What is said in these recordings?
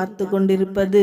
பார்த்து கொண்டிருப்பது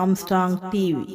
Armstrong TV.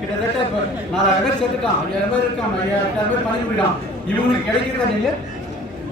கிட்டத்தட்ட 4000 பேர் செத்துட்டான், 5000 பேர் இருக்கான், 5000 பேர் பண்ணி விடான். இவங்களுக்கு கிடைக்கிறத நீங்க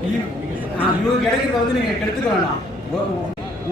இவங்களுக்கு கிடைக்கிறத வந்து நீங்க கெடுத்துக்க வேண்டாம்.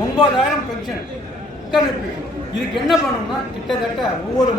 9000 பென்ஷன். இதுக்கு என்ன பண்ணணும்னா கிட்டத்தட்ட ஒவ்வொரு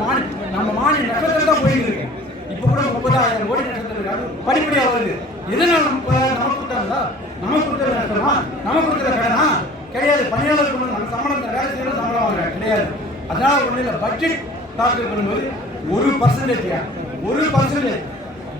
நம்ம மானியம் நஷ்டத்தில் தான் போயிட்டு இருக்கு. இப்போ கூட 30,000 கோடி நஷ்டத்தில் படிப்படியாக வருது. எதனால் நமக்கு கொடுத்தாங்களா? நமக்கு கொடுத்தது நஷ்டமா? நமக்கு கொடுத்தத கடனா கிடையாது. பணியாளர் நம்ம சம்பளம் வேலை செய்யணும், சம்பளம் வாங்க கிடையாது. அதனால ஒன்றும் இல்லை. பட்ஜெட் தாக்கல் பண்ணும்போது 1%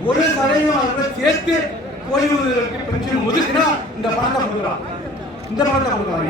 1% சேர்த்து ஓய்வூதியர்களுக்கு பென்ஷன் ஒதுக்குனா இந்த பணத்தை கொடுக்கலாம்.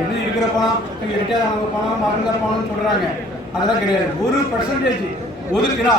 எது இருக்கிற பணம், ரிட்டையர் ஆன பணம், மறந்த பணம்னு சொல்றாங்க. அதெல்லாம் கிடையாது. 1% ஒதுக்குனா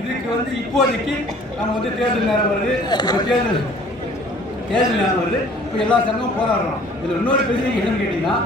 இதுக்கு வந்து இப்போதைக்கு நம்ம வந்து தேர்தல் நேரம் வருது. இப்போ தேர்தல் நேரம் வருது. இப்போ எல்லா சங்கமும் போராடுறோம். இதில் இன்னொரு பெரிய என்னன்னு கேட்டீங்கன்னா,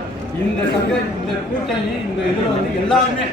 இந்த சங்கம், இந்த கூட்டணி, இந்த இதில் வந்து எல்லாருமே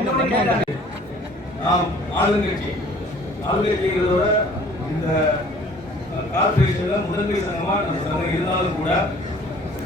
என்ன கேட்டாங்க, ஆளுங்கட்சிகளோட இந்த கார்பரேஷன்ல முதன்மை சங்கமா நம்ம சங்கம் இருந்தாலும் கூட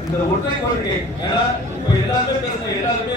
இந்த ஒற்றை கோரிக்கை, ஏன்னா இப்ப எல்லாருமே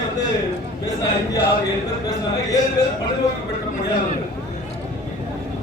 வந்து பேசினா 5-6-7 பேர் பேசினாங்க. 7 பேர் பணிபுரிவு பெற்ற பணியாளர்கள்.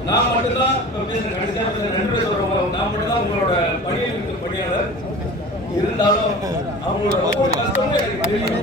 நான் மட்டும்தான் இப்ப பேசுறேன். கடைசியா 2 பேர் சொல்றோம். நான் மட்டும்தான் உங்களோட பணியில் இருக்கிற பணியாளர். இருந்தாலும் அவங்களோட ஒவ்வொரு கஷ்டமும் எனக்கு தெரியும்.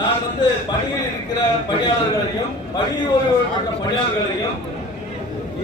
நான் வந்து பணியில் இருக்கிற பணியாளர்களையும் பணிபுரிவு பணியாளர்களையும்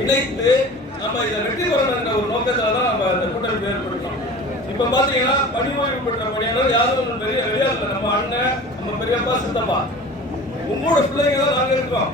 இணைத்து நம்ம இதை வெற்றி பெறணுன்ற ஒரு நோக்கத்துல தான் நம்ம இந்த கூட்டணி ஏற்படுத்தோம். இப்ப பாத்தீங்கன்னா பணி ஓய்வு பெற்ற பணியாளர் யாரும் பெரிய வெளியாளர், நம்ம அண்ணன், நம்ம பெரியப்பா, சித்தப்பா, உங்களோட பிள்ளைங்க தான் நாங்க இருக்கோம்.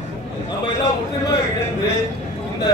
நம்ம எல்லாம் ஒற்றுமையா இணைந்து இந்த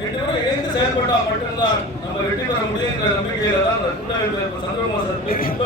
2 பேரும் இணைந்து செயல்பட்டா மட்டும்தான் நம்ம வெற்றி பெற முடியுங்கிற நம்பிக்கையில தான் அந்த கூட்டணி சந்திரகுமார் சார் இப்ப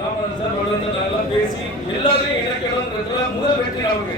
ராமநாதன் சார் வந்து நாங்கெல்லாம் பேசி எல்லாரையும் இணைக்கணும்ன்றதுல முதல் வெற்றி நமக்கு.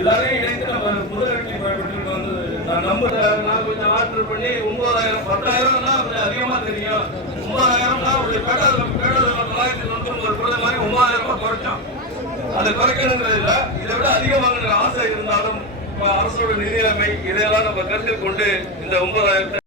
எல்லாரையும் இணைத்து நம்ம முதல் வெற்றி பெற்று வந்து நான் கொஞ்சம் ஆர்டர் பண்ணி 9,000 10,000 தான் கொஞ்சம் அதிகமா தெரியும். 9,000 தான் ஒரு பேடல் 9,990 மாதிரி 9,000 ரூபாய் குறைச்சோம். அதை குறைக்கணுங்கிறதுல இதை விட அதிகமாகிற ஆசை இருந்தாலும் அரசோட நிதி நிலைமை இதையெல்லாம் நம்ம கருத்தில் கொண்டு இந்த 9,000